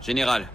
Général,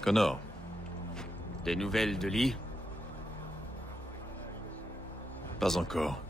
Connor, des nouvelles de Lee? pas encore.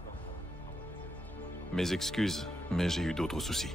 Mes excuses, mais j'ai eu d'autres soucis.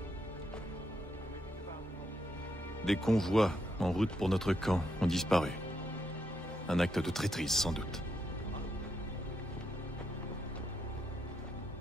Des convois en route pour notre camp ont disparu. Un acte de traîtrise, sans doute.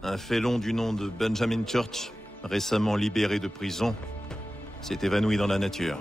Un félon du nom de Benjamin Church, récemment libéré de prison, s'est évanoui dans la nature.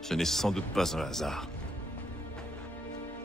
Ce n'est sans doute pas un hasard.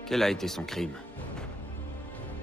Quel a été son crime?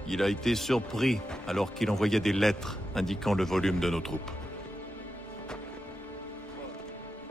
Il a été surpris alors qu'il envoyait des lettres indiquant le volume de nos troupes.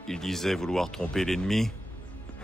Il disait vouloir tromper l'ennemi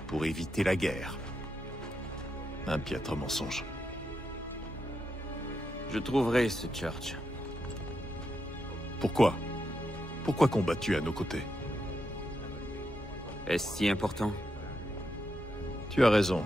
pour éviter la guerre. Un piètre mensonge. Je trouverai ce Church. Pourquoi? Pourquoi combattu à nos côtés? Est-ce si important? Tu as raison.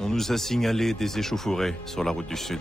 On nous a signalé des échauffourées sur la route du Sud.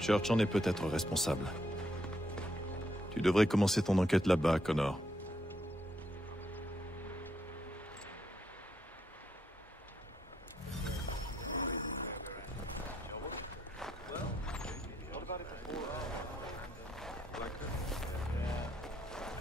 Church en est peut-être responsable. Tu devrais commencer ton enquête là-bas, Connor.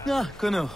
Ah, Connor.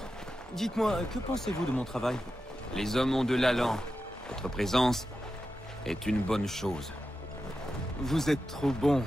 Dites-moi, que pensez-vous de mon travail? Les hommes ont de l'allant. Votre présence est une bonne chose. Vous êtes trop bon.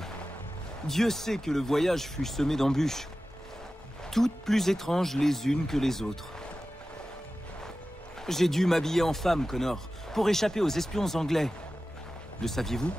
Dieu sait que le voyage fut semé d'embûches. Toutes plus étranges les unes que les autres. J'ai dû m'habiller en femme, Connor, pour échapper aux espions anglais. Le saviez-vous?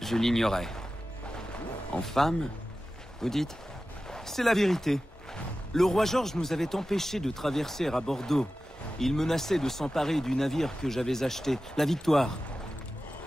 Je l'ignorais. En femme, vous dites? C'est la vérité. Le roi George nous avait empêchés de traverser à Bordeaux. Il menaçait de s'emparer du navire que j'avais acheté, la Victoire,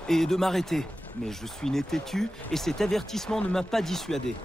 et de m'arrêter. Mais je suis né têtu, et cet avertissement ne m'a pas dissuadé.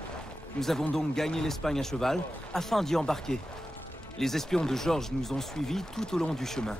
Nous avons donc gagné l'Espagne à cheval, afin d'y embarquer. Les espions de George nous ont suivis tout au long du chemin.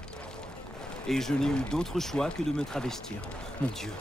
Et je n'ai eu d'autre choix que de me travestir. Mon Dieu.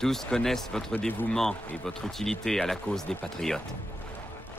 Tous connaissent votre dévouement et votre utilité à la cause des patriotes.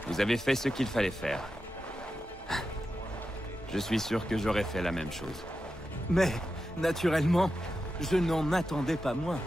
Vous avez fait ce qu'il fallait faire. Je suis sûr que j'aurais fait la même chose. Mais, naturellement, je n'en attendais pas moins.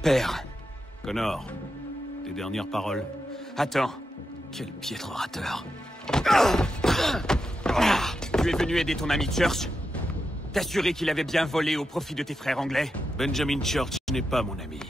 Père. Connor, tes dernières paroles. Attends. Quel piètre orateur. Tu es venu aider ton ami Church? T'assurer qu'il avait bien volé au profit de tes frères anglais? Benjamin Church n'est pas mon ami.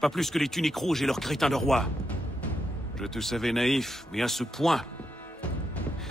Pas plus que les tuniques rouges et leurs crétins de roi. Je te savais naïf, mais à ce point.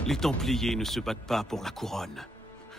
Les Templiers ne se battent pas pour la couronne.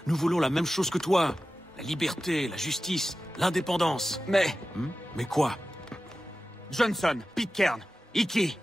Nous voulons la même chose que toi. La liberté, la justice, l'indépendance. Mais... Mais quoi? Johnson, Pitcairn, Hickey,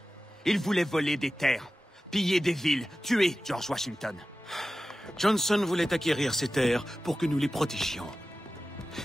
ils voulaient voler des terres, piller des villes, tuer George Washington. Johnson voulait acquérir ces terres pour que nous les protégions.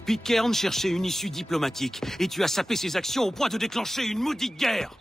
Pitcairn cherchait une issue diplomatique, et tu as sapé ses actions au point de déclencher une maudite guerre.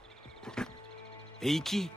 Et Hickey?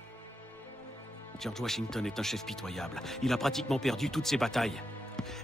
George Washington est un chef pitoyable. Il a pratiquement perdu toutes ses batailles.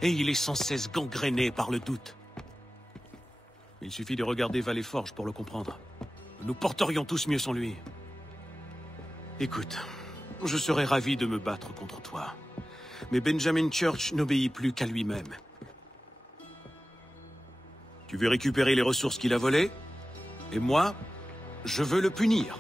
Et il est sans cesse gangréné par le doute. Il suffit de regarder Valley Forge pour le comprendre. Nous porterions tous mieux sans lui. Écoute, je serais ravi de me battre contre toi. Mais Benjamin Church n'obéit plus qu'à lui-même. Tu veux récupérer les ressources qu'il a volées? Et moi, je veux le punir.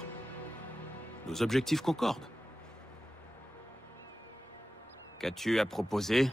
Nos objectifs concordent. Qu'as-tu à proposer?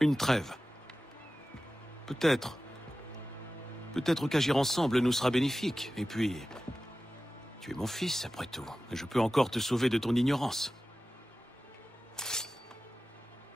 Une trêve. Peut-être qu'agir ensemble nous sera bénéfique. Et puis, tu es mon fils, après tout. Et je peux encore te sauver de ton ignorance.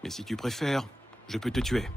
Mais si tu préfères, je peux te tuer.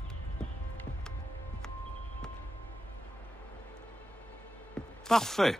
Parfait.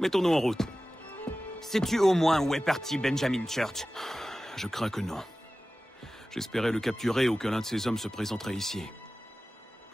Mettons-nous en route. Sais-tu au moins où est parti Benjamin Church? Je crains que non. J'espérais le capturer ou que l'un de ses hommes se présenterait ici.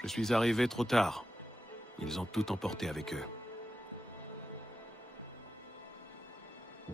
Je suis arrivé trop tard. Ils ont tout emporté avec eux.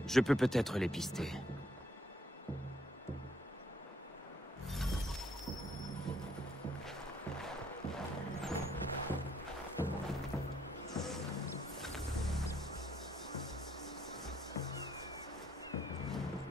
Je peux peut-être les pister.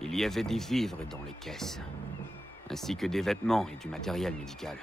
Il y avait des vivres dans les caisses, ainsi que des vêtements et du matériel médical.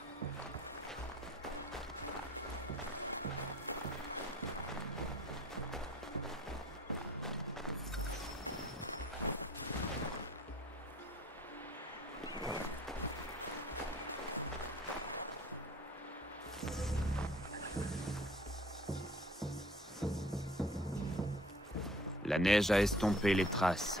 La neige a estompé les traces,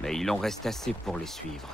mais il en reste assez pour les suivre.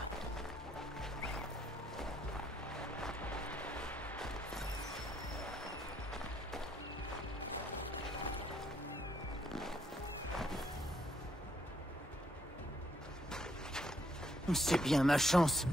C'est bien ma chance.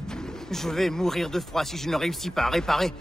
Je vais mourir de froid si je ne réussis pas à réparer.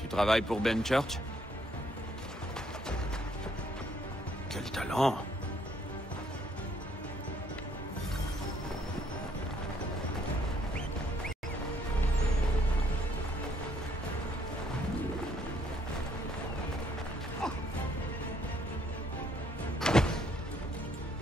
Tu travailles pour Ben Church? Quel talent!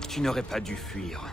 Tu n'aurais pas dû fuir.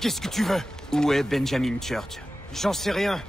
Qu'est-ce que tu veux? Où est Benjamin Church? J'en sais rien.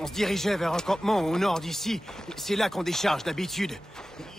On se dirigeait vers un campement au nord d'ici. C'est là qu'on décharge d'habitude.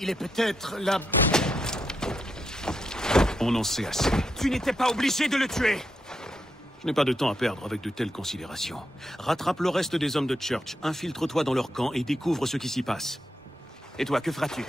Il est peut-être là... On en sait assez. Tu n'étais pas obligé de le tuer! Je n'ai pas de temps à perdre avec de telles considérations. Rattrape le reste des hommes de Church, infiltre-toi dans leur camp et découvre ce qui s'y passe. Et toi, que feras-tu?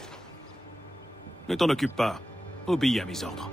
Ne t'en occupe pas. Obéis à mes ordres.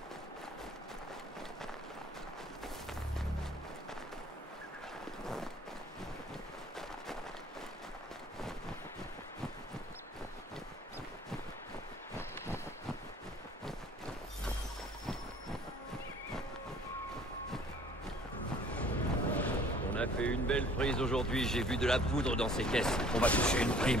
On a fait une belle prise aujourd'hui, j'ai vu de la poudre dans ces caisses. On va toucher une prime.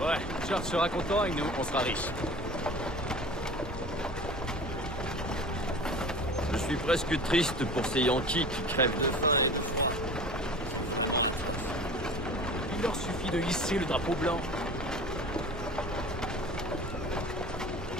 Ouais, Charles sera content et nous, on sera riches. Je suis presque triste pour ces Yankees qui crèvent de faim. Il leur suffit de hisser le drapeau blanc.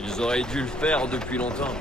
Ils auraient dû le faire depuis longtemps.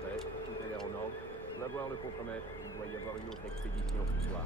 Parfait, tout a l'air en ordre. On va voir le contremaître. Il doit y avoir une autre expédition ce soir.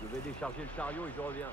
Je vais décharger le chariot et je reviens.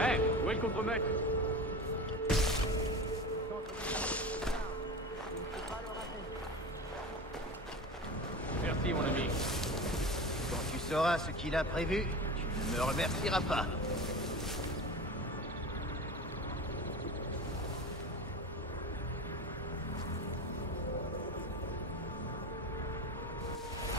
Hé, où est le contremaître? Merci, mon ami. Quand tu sauras ce qu'il a prévu, tu ne me remercieras pas.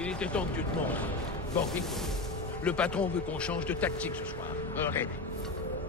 Il était temps que tu te montres. Bon, écoute. Le patron veut qu'on change de tactique ce soir. Un raid.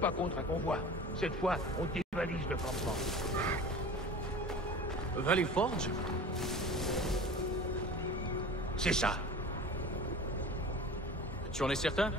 Pas contre un convoi. Cette fois, on dévalise le campement. Valley Forge? C'est ça. Tu en es certain?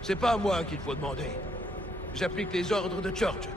C'est pas à moi qu'il faut demander. J'applique les ordres de Church.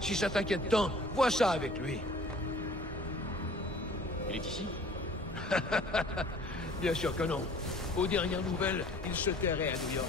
Si ça t'inquiète tant, vois ça avec lui. Il est ici? Bien sûr que non. Aux dernières nouvelles, il se terrait à New York.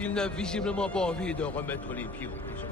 Il n'a visiblement pas envie de remettre les pieds en prison.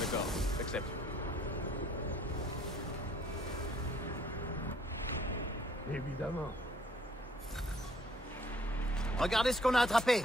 D'accord, j'accepte. Évidemment. Regardez ce qu'on a attrapé.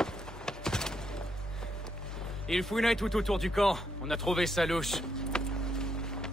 Il fouinait tout autour du camp. On a trouvé sa louche.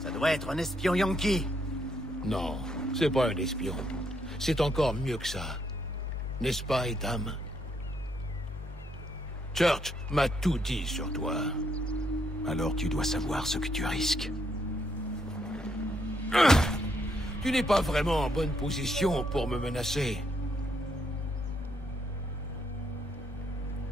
Ça doit être un espion yankee. Non, c'est pas un espion. C'est encore mieux que ça. N'est-ce pas, Etam? Church m'a tout dit sur toi. Alors tu dois savoir ce que tu risques. Tu n'es pas vraiment en bonne position pour me menacer.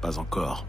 Pas encore.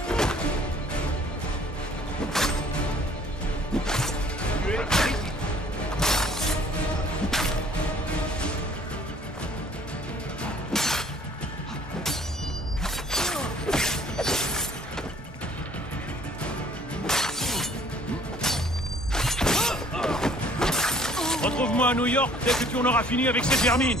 Retrouve-moi à New York dès que tu en auras fini avec cette vermine.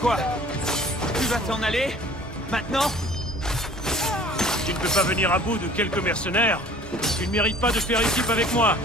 Quoi? Tu vas t'en aller? Maintenant? Tu ne peux pas venir à bout de quelques mercenaires. Tu ne mérites pas de faire équipe avec moi.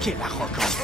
Quelle arrogance!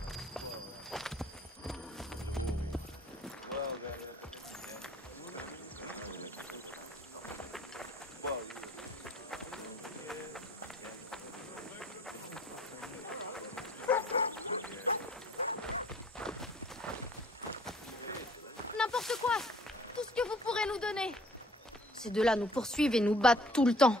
Ces deux-là nous poursuivent et nous battent tout le temps.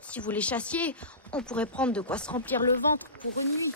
Si vous les chassiez, on pourrait prendre de quoi se remplir le ventre pour une nuit.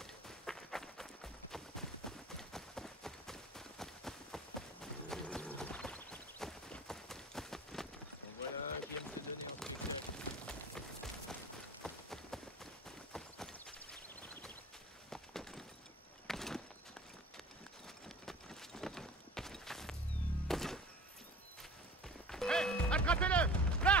Attrapez-le! Là!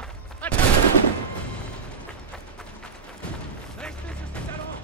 Restez sur ses talons!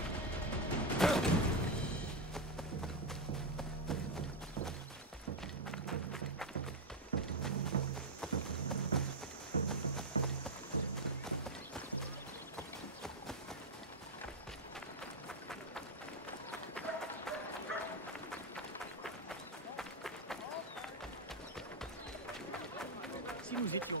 Si nous étions...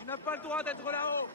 Tu n'as pas le droit d'être là-haut.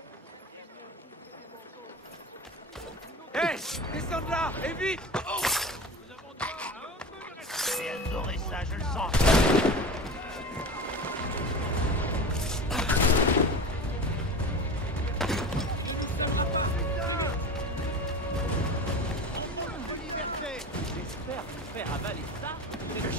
Hé, descends de là, et vite. Nous avons droit à un peu de respect. J'ai adoré ça, je le sens. J'espère vous faire avaler ça.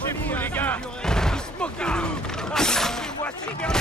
Chez vous, les gars. Ils se moquent de nous. Lâchez-moi, c'est perdu.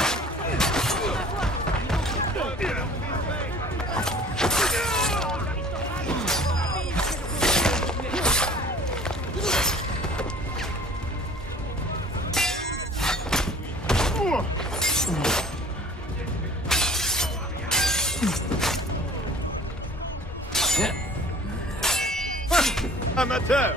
Amateur!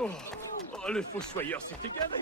Oh, le fossoyeur s'est égaré.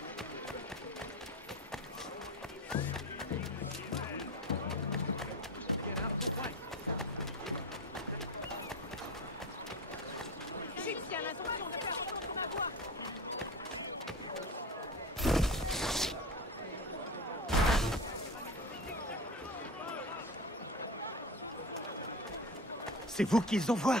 C'est vous qu'ils envoient?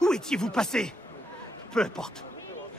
Où étiez-vous passé? Peu importe.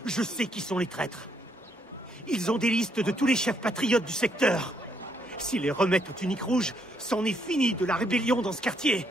Je sais qui sont les traîtres. Ils ont des listes de tous les chefs patriotes du secteur. S'ils les remettent aux tuniques rouges, c'en est fini de la rébellion dans ce quartier.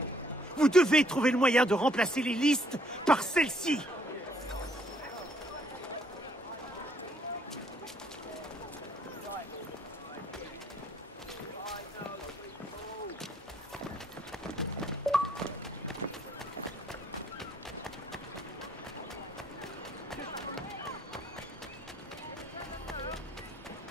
Vous devez trouver le moyen de remplacer les listes par celle-ci.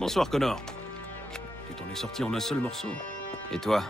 Bonsoir, Connor. Tu t'en es sorti en un seul morceau. Et toi?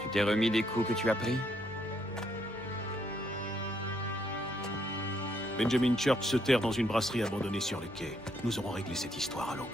Tu t'es remis des coups que tu as pris? Benjamin Church se terre dans une brasserie abandonnée sur le quai. Nous aurons réglé cette histoire à l'aube.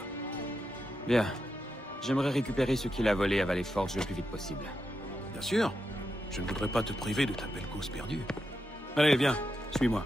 Bien. J'aimerais récupérer ce qu'il a volé à Valley Forge le plus vite possible. Bien sûr. Je ne voudrais pas te priver de ta belle cause perdue. Allez, viens. Suis-moi.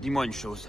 Dis-moi une chose.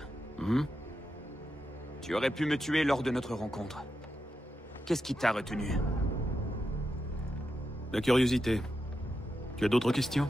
Tu aurais pu me tuer lors de notre rencontre. Qu'est-ce qui t'a retenu? La curiosité. Tu as d'autres questions?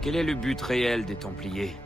Quel est le but réel des Templiers?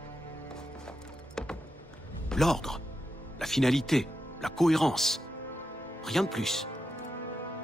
L'ordre, la finalité, la cohérence. Rien de plus.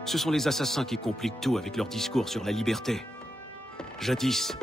Ce sont les assassins qui compliquent tout avec leur discours sur la liberté. Jadis,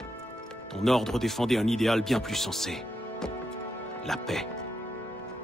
ton ordre défendait un idéal bien plus sensé. La paix.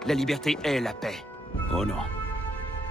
La liberté est la paix. Oh non.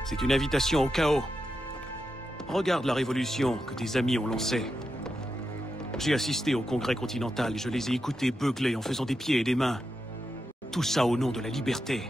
C'est une invitation au chaos. Regarde la révolution que tes amis ont lancée. J'ai assisté au Congrès continental et je les ai écoutés beugler en faisant des pieds et des mains. Tout ça au nom de la liberté.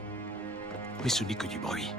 Mais ce n'est que du bruit.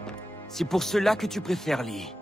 C'est pour cela que tu préfères Lee.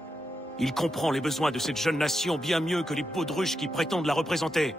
Il comprend les besoins de cette jeune nation bien mieux que les baudruches qui prétendent la représenter.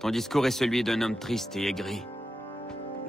Ton discours est celui d'un homme triste et aigri.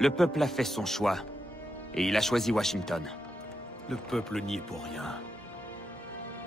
Le peuple a fait son choix. Et il a choisi Washington. Le peuple n'y est pour rien.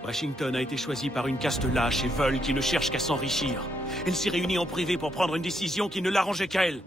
Washington a été choisie par une caste lâche et veule qui ne cherche qu'à s'enrichir. Elle s'est réunie en privé pour prendre une décision qui ne l'arrangeait qu'à elle.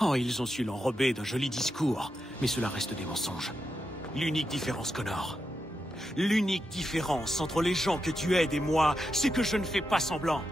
Oh, ils ont su l'enrober d'un joli discours, mais cela reste des mensonges. L'unique différence, Connor, l'unique différence entre les gens que tu aides et moi, c'est que je ne fais pas semblant.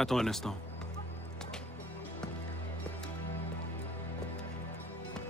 Attends un instant.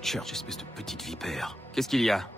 Church, espèce de petite vipère. Qu'est-ce qu'il y a?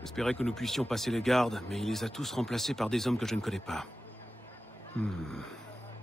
J'espérais que nous puissions passer les gardes, mais il les a tous remplacés par des hommes que je ne connais pas.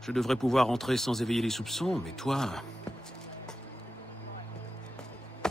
Je devrais pouvoir entrer sans éveiller les soupçons, mais toi...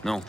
Non.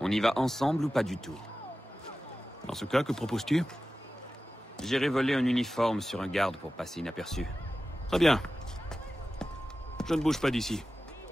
On y va ensemble ou pas du tout? Dans ce cas, que proposes-tu? J'irai voler un uniforme sur un garde pour passer inaperçu. Très bien. Je ne bouge pas d'ici.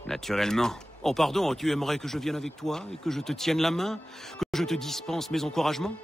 Naturellement. Oh pardon, tu aimerais que je vienne avec toi et que je te tienne la main? Que je te dispense mes encouragements?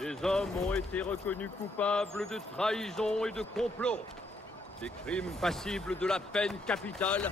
Ces hommes ont été reconnus coupables de trahison et de complot. Des crimes passibles de la peine capitale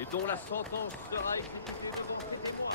et dont la sentence sera exécutée devant les témoins.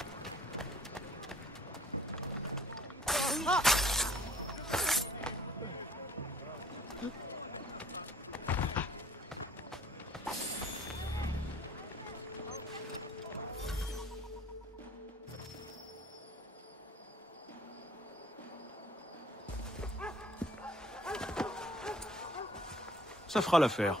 Ça fera l'affaire.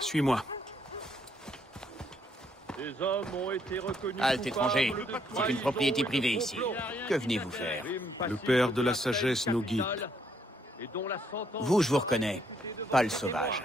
Suis-moi. Ces hommes ont été reconnus Halte étranger, coupables de c'est une trahison propriété et de privée ici. complot. Que venez-vous faire? Le père de la sagesse nous guide. Et dont la sentence Vous, je vous reconnais. Pas le sauvage.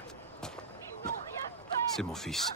C'est mon fils.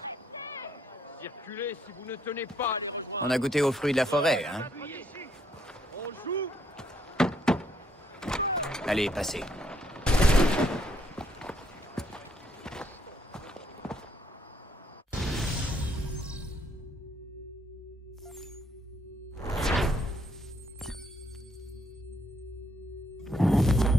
circulez si vous ne tenez pas. On a goûté aux fruits de la forêt, hein? On joue. Allez, passez.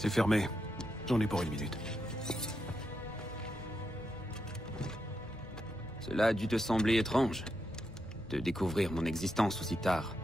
C'est fermé. J'en ai pour 1 minute. Cela a dû te sembler étrange, de découvrir mon existence aussi tard.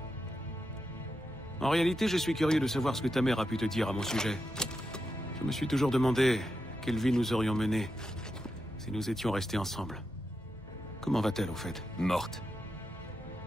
En réalité, je suis curieux de savoir ce que ta mère a pu te dire à mon sujet. Je me suis toujours demandé quelle vie nous aurions menée si nous étions restés ensemble. Comment va-t-elle, au fait? Morte.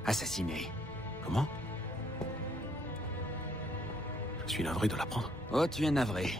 Assassinée. Comment? Je suis navré de l'apprendre. Oh, tu es navré.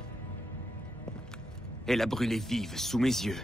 Elle a brûlé vive sous mes yeux.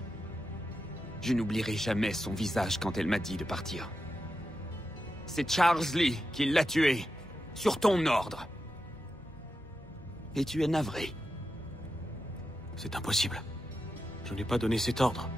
Je n'oublierai jamais son visage quand elle m'a dit de partir. C'est Charles Lee qui l'a tuée, sur ton ordre. Et tu es navré. C'est impossible. Je n'ai pas donné cet ordre.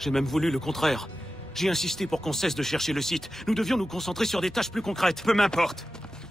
J'ai même voulu le contraire. J'ai insisté pour qu'on cesse de chercher le site. Nous devions nous concentrer sur des tâches plus concrètes. Peu m'importe.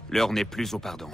L'heure n'est plus au pardon.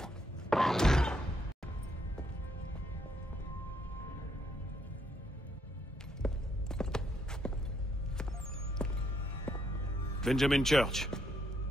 Benjamin Church,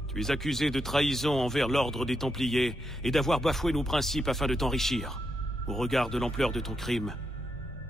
tu es accusé de trahison envers l'ordre des Templiers et d'avoir bafoué nos principes afin de t'enrichir. Au regard de l'ampleur de ton crime,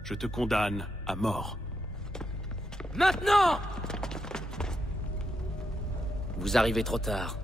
je te condamne à mort. Maintenant! Vous arrivez trop tard.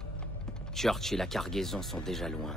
Church et la cargaison sont déjà loin.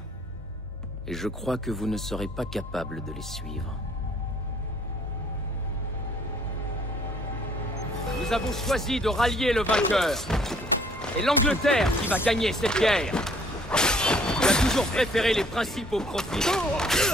Et je crois que vous ne serez pas capable de les suivre. Nous avons choisi de rallier le vainqueur. Et l'Angleterre qui va gagner cette guerre. Tu as toujours préféré les principes au profit.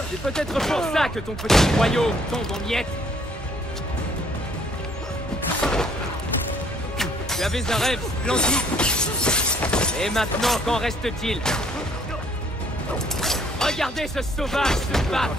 C'est peut-être pour ça que ton petit royaume tombe en miettes. Tu avais un rêve splendide. Et maintenant, qu'en reste-t-il? Regardez ce sauvage se battre.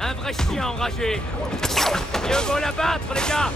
Un vrai chien enragé. Mieux vaut l'abattre, les gars.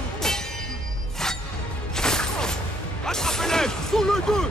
Attrapez-les! Sous le deux!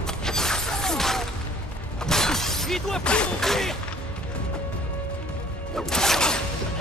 Il doit pas mourir!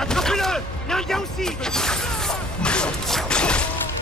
Attrapez-le! Nadia aussi!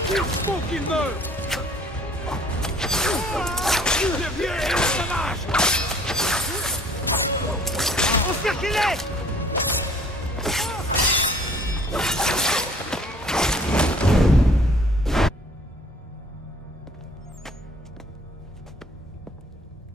Il faut qu'il meure! Le vieux et le sauvage! Encerclez-les!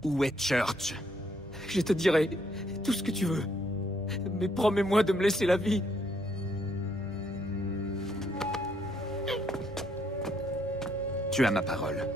Où est Church? Je te dirai tout ce que tu veux. Mais promets-moi de me laisser la vie. Tu as ma parole.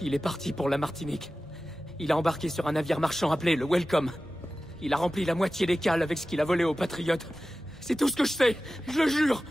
Il est parti pour la Martinique. Il a embarqué sur un navire marchand appelé le Welcome. Il a rempli la moitié des cales avec ce qu'il a volé aux Patriotes. C'est tout ce que je sais, je le jure.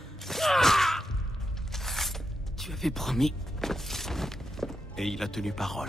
Tu avais promis. Et il a tenu parole.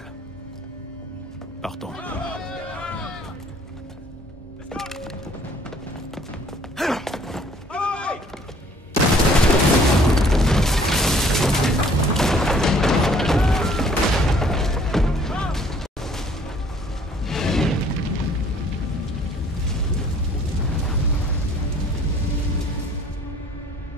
Partons.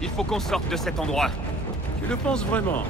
Il faut qu'on sorte de cet endroit. Tu le penses vraiment?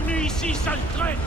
Revenez ici, sale traître!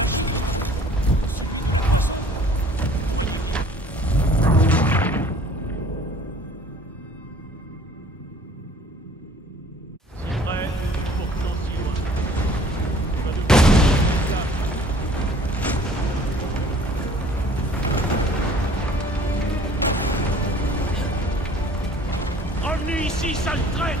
Revenez ici, sale traître!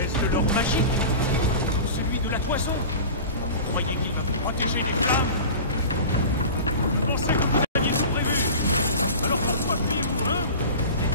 Est-ce de l'or magique? Celui de la toison? Vous croyez qu'il va vous protéger des flammes? Je pensais que vous aviez tout prévu. Alors pourquoi fuir-vous, hein?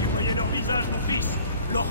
Vous voyez leur visage, mon fils. L'horreur,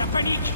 la panique.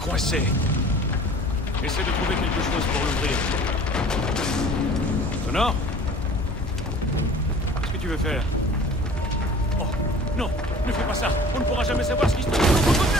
Coincé. Essaie de trouver quelque chose pour l'ouvrir. Connor? Qu'est-ce que tu veux faire? Oh, non, ne fais pas ça. On ne pourra jamais savoir ce qui se trouve de l'autre côté.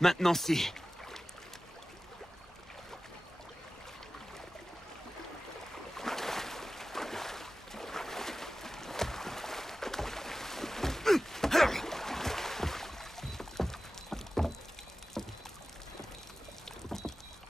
Maintenant, si.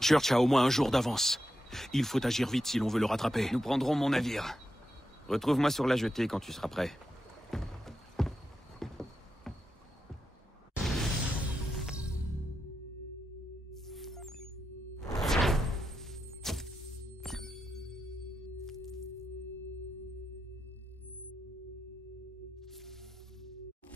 Church a au moins un jour d'avance. Il faut agir vite si l'on veut le rattraper. Nous prendrons mon navire. Retrouve-moi sur la jetée quand tu seras prêt.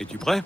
Es-tu prêt?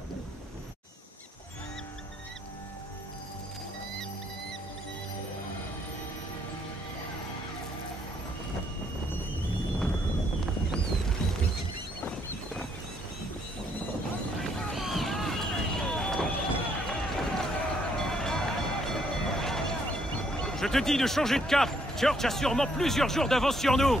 Je te dis de changer de cap. Church a sûrement plusieurs jours d'avance sur nous.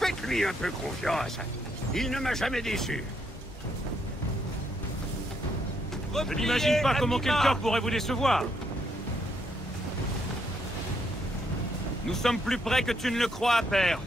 Faites-lui un peu confiance. Il ne m'a jamais déçu. Je n'imagine pas comment quelqu'un pourrait vous décevoir. Nous sommes plus près que tu ne le crois, père.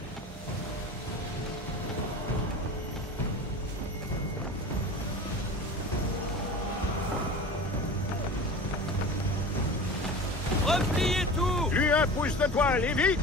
Repliez tout! Plus un pouce de toile, et vite!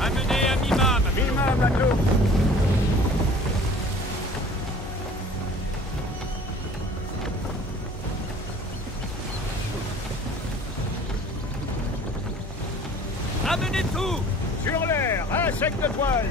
Amenez à mi-mât, Mi-mât, matelot! Ramenez tout! Sur l'air, un sec de toile.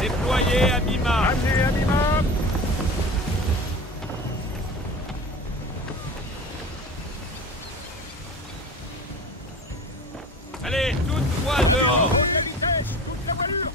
Déployez Amima! Amenez Amima. Allez, toute voile dehors! Faut de la vitesse, toute la voilure.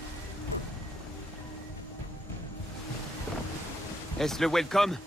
Est-ce le welcome?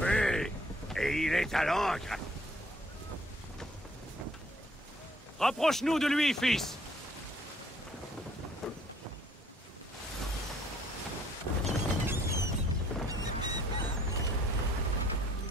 Oui, et il est à l'ancre. Rapproche-nous de lui, fils.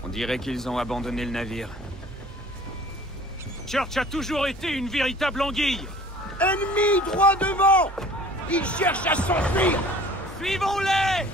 On dirait qu'ils ont abandonné le navire. Church a toujours été une véritable anguille. Ennemi droit devant. Il cherche à s'enfuir. Suivons-les!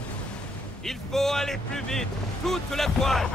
Il faut aller plus vite! Toute la toile!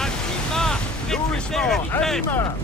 Amima! Réduisez la Doucement, vitesse! Amima.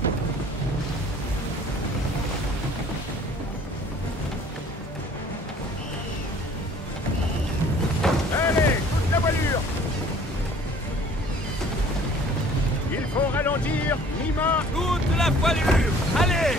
Allez, toute la voilure. Il faut ralentir, Mima. Toute la voilure! Allez!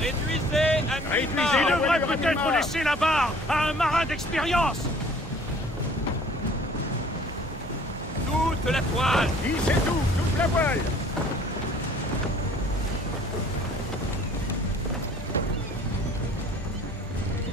Réduisez Amima! Réduisez Il la devrait voilure, peut-être Amima. laisser la barre à un marin d'expérience. Toute la toile! Hissez tout, toute la voile.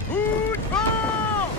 Coup de vent.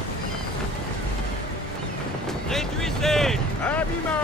Réduisez! Amima.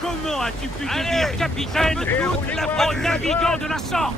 Comment as-tu pu Allez, devenir capitaine toute la en voilure. naviguant de la sorte?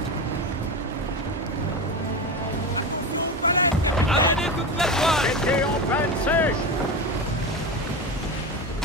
Ramenez toute la toile! Mettez en panne sèche.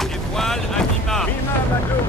Les voiles Amima! Mima, bateau.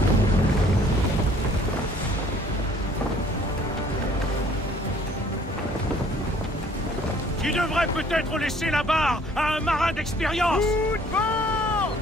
Tu devrais peut-être laisser la barre à un marin d'expérience. Coup de vent.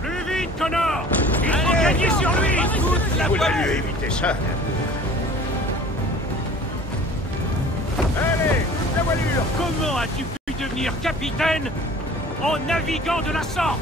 Plus vite, Connor! Il faut Allez, gagner sur lui! Toute la Vous voilure! devez éviter ça. Allez, toute la voilure. Comment as-tu pu devenir capitaine en naviguant de la sorte?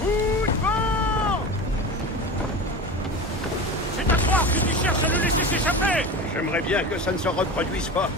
Coup de vent. C'est à croire que tu cherches à le laisser s'échapper! J'aimerais bien que ça ne se reproduise pas.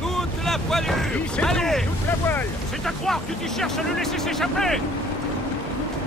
Toute la voilure! Hissez Allez! tout, toute la voile. C'est à croire que tu cherches à le laisser s'échapper!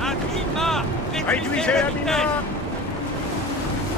Amima! Réduisez la la vitesse! Mima.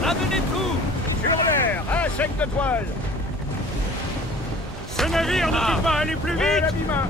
Ramenez tout! Sur l'air, un sec de toile. Ce navire ne peut pas aller plus Ouais, la vite! Mima.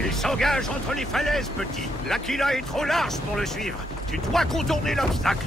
Il s'engage entre les falaises, petit. L'Aquila est trop large pour le suivre. Tu dois contourner l'obstacle.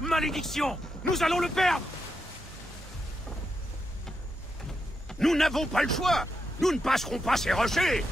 Malédiction! Nous allons le perdre! Nous n'avons pas le choix. Nous ne passerons pas ces rochers.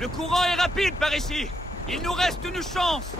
Le courant est rapide par ici! Il nous reste une chance!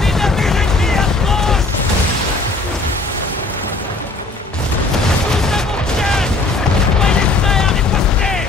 Les navires ennemis approchent! Tous à mon pied! Soyez prêts à riposter!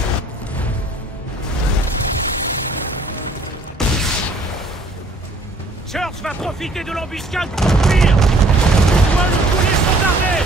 Church va profiter de l'embuscade pour fuir! On doit le couler sans arrêt!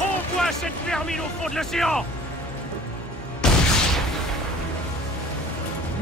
On voit cette vermine au fond de l'océan!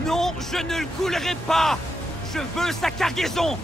Non, je ne le coulerai pas! Je veux sa cargaison!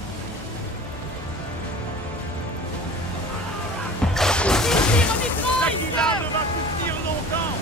L'Aquila ne va plus tenir longtemps!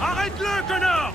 Arrête-le, Connor!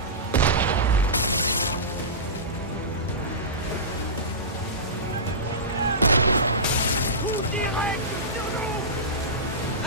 Coup direct sur nous!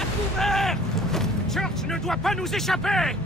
À couvert! Church ne doit pas nous échapper!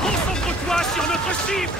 Concentre-toi sur notre cible!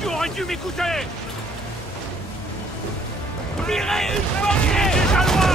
Tu aurais dû m'écouter! Tirez une portée! Il est déjà loin!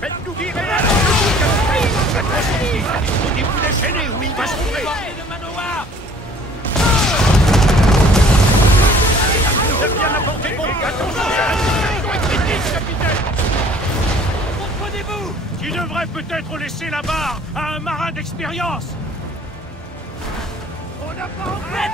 Faites-nous virer là! Au début déchaîné, où il va sombrer! Vous êtes bien apporté pour les attention! La situation est critique, capitaine! Comprenez-vous? Tu devrais peut-être laisser la barre à un marin d'expérience! On n'a pas en fait!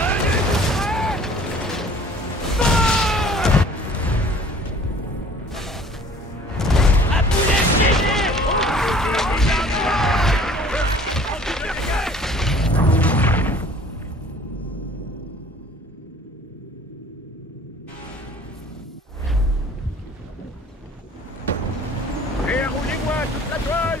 Et roulez-moi toute la toile!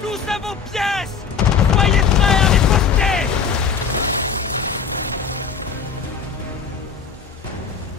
Tous à vos pièces! Soyez prêts à les porter!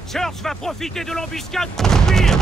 Church va profiter de l'embuscade pour fuir!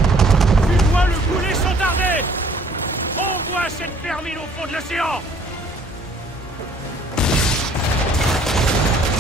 Tu dois le couler sans tarder! Envoie cette vermine au fond de l'océan!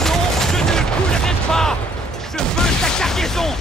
Non, je ne le coulerai pas! Je veux sa cargaison!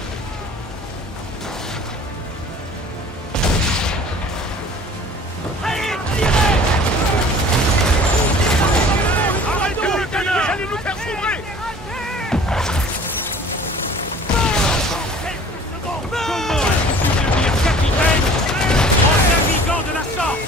Allez, tirez! Arrêtez le canard! Vous allez nous faire sombrer! Comment as-tu pu devenir capitaine en naviguant de la sorte?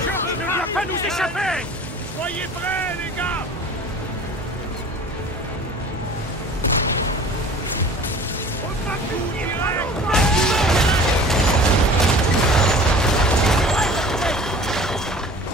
Je ne dois pas nous échapper! Soyez prêts, les gars!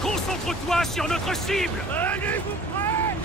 Concentre-toi sur notre cible! Allez-vous prêts?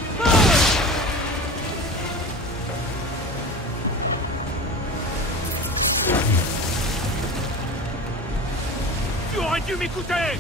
Tu aurais dû m'écouter!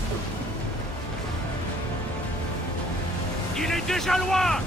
Il est déjà loin!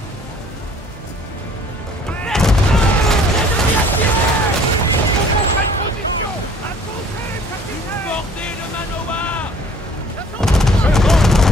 Bordez le manoir!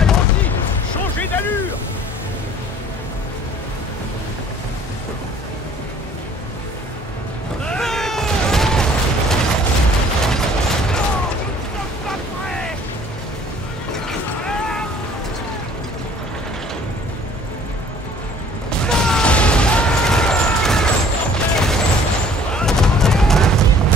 Allons-y! Changez d'allure!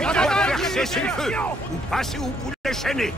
On doit faire cesser le feu, ou passer au bout de chaîner.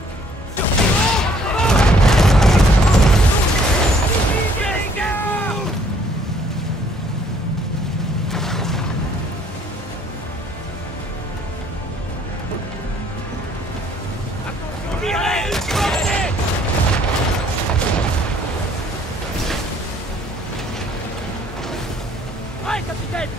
Ouais, capitaine!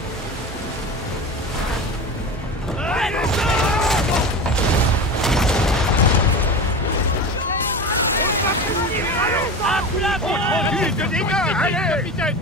Plus de dégâts, allez! Capitaine!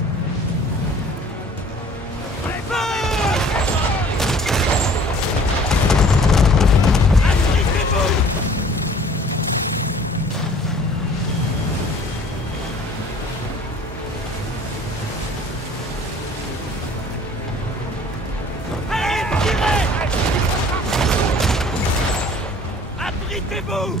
Abritez-vous!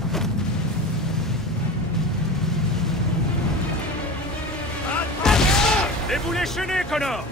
Et vous les chaînez, Connor!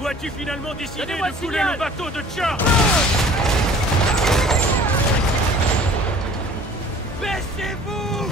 Ou as-tu finalement décidé Donnez-moi de le couler signal. le bateau de Charles? Baissez-vous!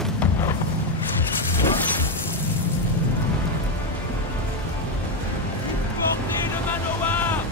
Portez le manoir!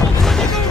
Comprenez-vous!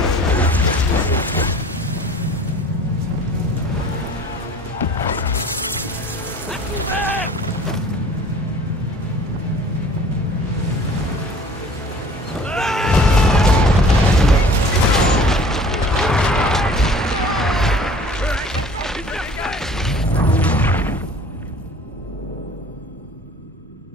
À couvert!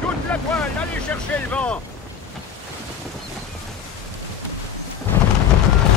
Toute la voile, allez chercher le vent!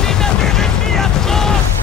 Les navires ennemis approchent!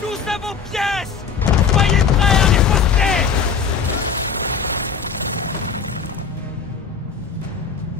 Tous à vos pièces! Soyez prêts à les poster!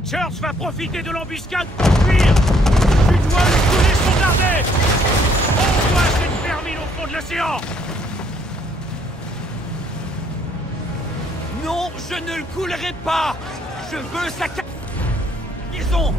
Church va profiter de l'embuscade pour fuir! Tu dois lui couler son dardet! Envoie cette vermine au fond de l'océan! Non, je ne le coulerai pas! Je veux sa liaison!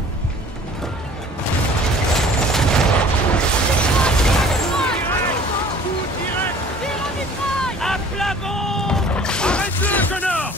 À plat vent! Arrête-le, Connor!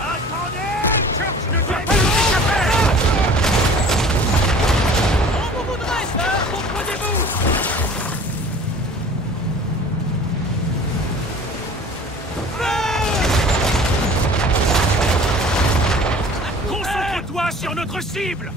Attendez! Church ne doit pas s'échapper! On vous voudrait ça! Comprenez-vous! Concentre-toi sur notre cible!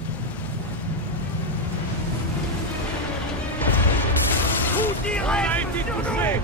Coup direct! On a été touché!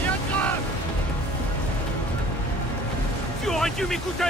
Bien grave! Tu aurais dû m'écouter!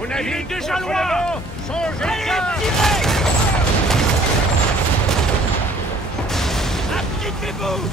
On a Il est déjà loin! Changez de Allez, cap! tirez! Appliquez-vous!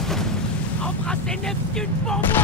Embrassez Neptune pour moi!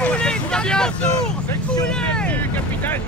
Coulez, Tout va bien! tour! Coulez! Capitaine!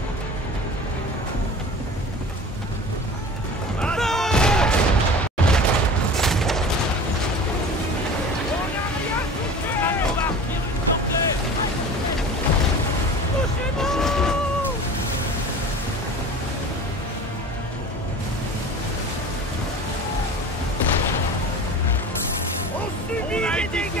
On a été touché!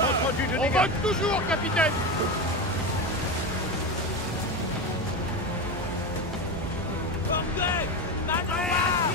Entendu de On dégâts! vote toujours, capitaine! Portez! Manoir!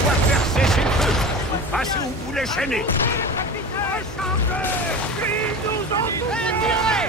On va faire cesser le feu! Passez où vous les chaînez!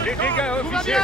Les dégâts, officier!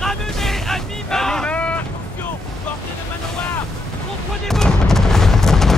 Ramenez Anima! Anima! Attention! Portez le manoir! Comprenez-vous!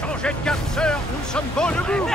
Changez de cap, sœur! Nous sommes bons debout!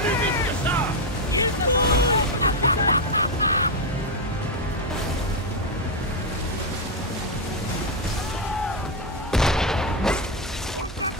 Plus vite que ça!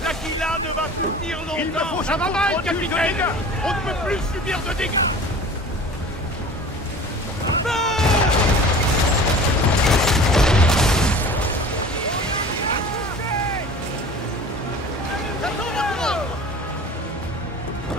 L'Aquila ne va plus tenir longtemps! Il me faut ça va mal, capitaine! On ne peut plus subir de dégâts!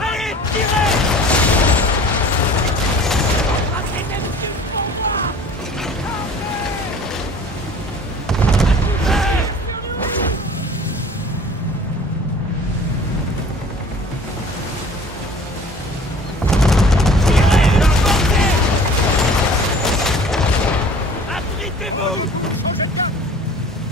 Allez, tirez! Embrassez Neptune pour moi! À couvert!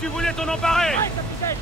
tu voulais t'en emparer! Ouais, capitaine!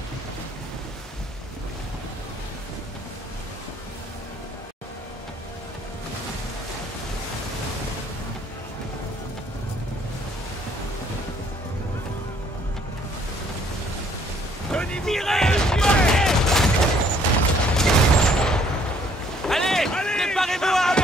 Allez, préparez-vous à...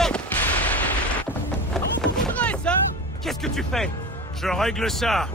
Qu'est-ce que tu fais? Je règle ça.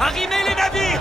Arrimez les navires!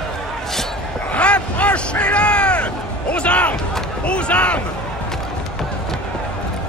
Rapprochez-le! Aux armes! Aux armes!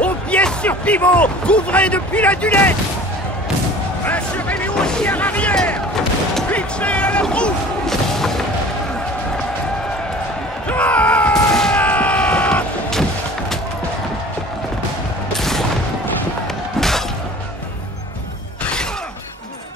Aux pièces sur pivot! Couvrez depuis la dunette! Assurez-les aussi à l'arrière! Fixez à la roue! Ah!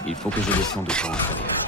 Il faut que je descende au camp inférieur.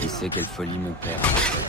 Qui sait quelle folie mon père a faite.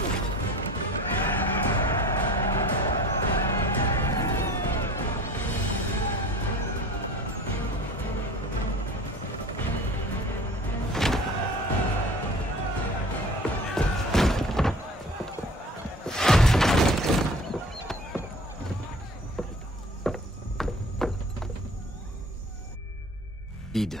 Bede,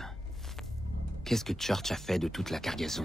qu'est-ce que Church a fait de toute la cargaison?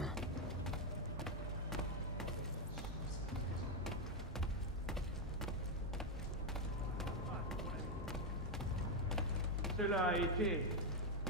Cela a été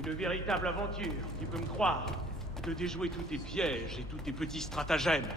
une véritable aventure, tu peux me croire, de déjouer tous tes pièges et tous tes petits stratagèmes.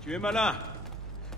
Tu es malin.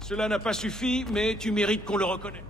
Cela n'a pas suffi, mais tu mérites qu'on le reconnaisse.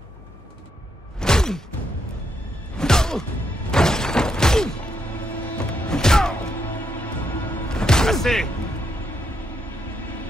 Assez!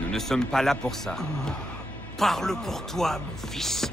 Nous ne sommes pas là pour ça. Parle pour toi, mon fils.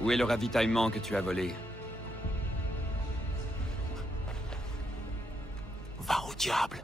Où est le ravitaillement que tu as volé? Va au diable.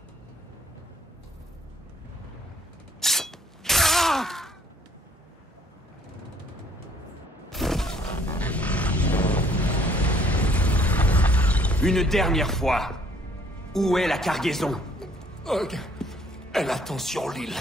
Une dernière fois. Où est la cargaison? Elle attend sur l'île.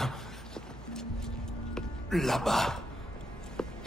Là-bas.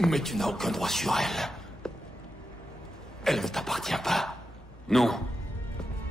Mais tu n'as aucun droit sur elle. Elle ne t'appartient pas. Non.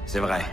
C'est vrai.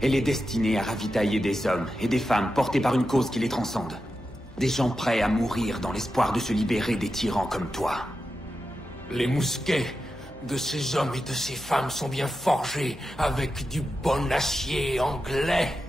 Elle est destinée à ravitailler des hommes et des femmes portés par une cause qui les transcende. Des gens prêts à mourir dans l'espoir de se libérer des tyrans comme toi. Les mousquets de ces hommes et de ces femmes sont bien forgés avec du bon acier anglais.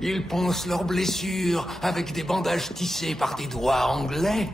Ils pansent leurs blessures avec des bandages tissés par des doigts anglais.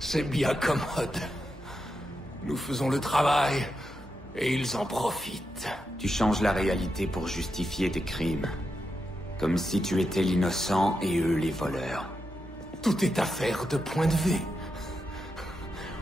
C'est bien commode. Nous faisons le travail et ils en profitent. Tu changes la réalité pour justifier tes crimes. Comme si tu étais l'innocent et eux les voleurs. Tout est affaire de point de vue.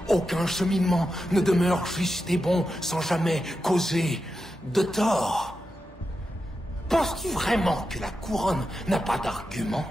Aucun cheminement ne demeure juste et bon sans jamais causer de tort. Penses-tu vraiment que la couronne n'a pas d'argument?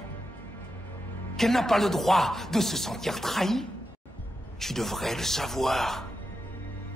Qu'elle n'a pas le droit de se sentir trahie? Tu devrais le savoir.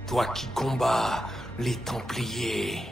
Toi qui combats les Templiers.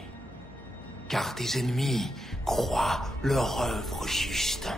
Car tes ennemis croient leur œuvre juste.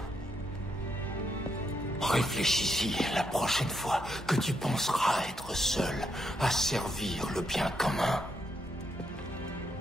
Réfléchis-y la prochaine fois que tu penseras être seul à servir le bien commun.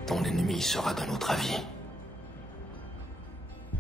Ton ennemi sera d'un autre avis.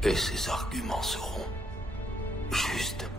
Et ses arguments seront justes.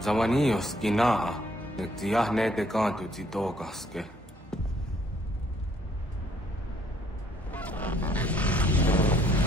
Zawanios Ginaa, Nektiahne de Gantu Tidogaske.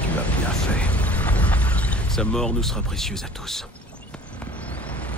Tu as bien fait. Sa mort nous sera précieuse à tous.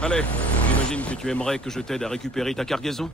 Allez, j'imagine que tu aimerais que je t'aide à récupérer ta cargaison?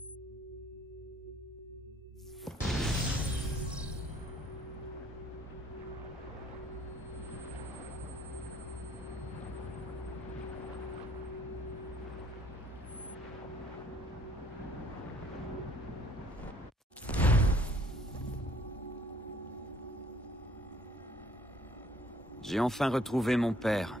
J'ai enfin retrouvé mon père,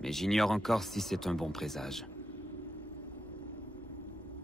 mais j'ignore encore si c'est un bon présage.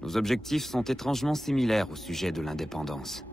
Nos objectifs sont étrangement similaires au sujet de l'indépendance.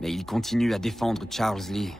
Mais il continue à défendre Charles Lee,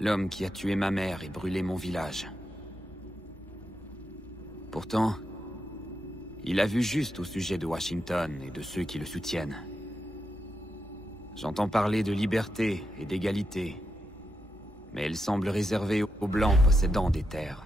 l'homme qui a tué ma mère et brûlé mon village. Pourtant, il a vu juste au sujet de Washington et de ceux qui le soutiennent. J'entends parler de liberté et d'égalité, mais elle semble réservée aux Blancs possédant des terres.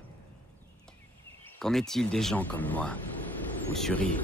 Qu'en est-il des gens comme moi, ou Suri?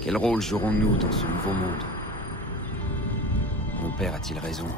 Quel rôle jouerons-nous dans ce nouveau monde? Mon père a-t-il raison?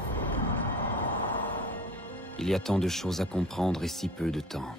Il y a tant de choses à comprendre et si peu de temps.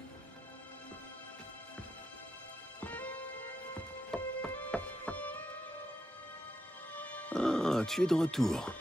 Ah, tu es de retour.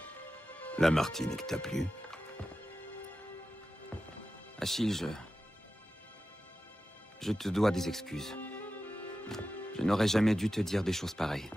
La Martinique t'a plu? Achille, je te dois des excuses. Je n'aurais jamais dû te dire des choses pareilles.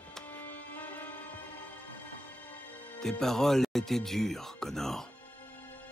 Tes paroles étaient dures, Connor.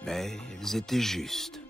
Mais elles étaient justes.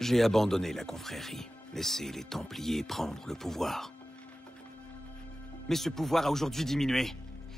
J'ai abandonné la confrérie, laissé les Templiers prendre le pouvoir. Mais ce pouvoir a aujourd'hui diminué.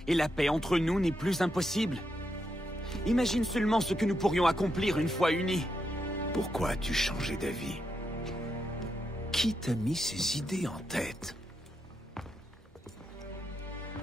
Et la paix entre nous n'est plus impossible. Imagine seulement ce que nous pourrions accomplir une fois unis. Pourquoi as-tu changé d'avis? Qui t'a mis ces idées en tête?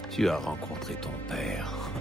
Tu as rencontré ton père.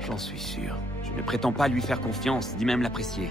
J'en suis sûr. Je ne prétends pas lui faire confiance, ni même l'apprécier.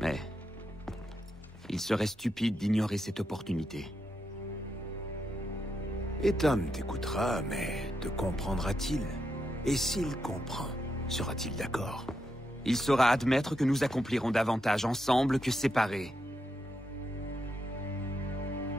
Mais il serait stupide d'ignorer cette opportunité. Etam t'écoutera, mais te comprendra-t-il? Et s'il comprend, sera-t-il d'accord? Il saura admettre que nous accomplirons davantage ensemble que séparés.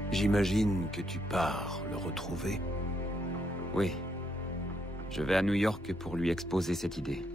J'imagine que tu pars le retrouver. Oui. Je vais à New York pour lui exposer cette idée.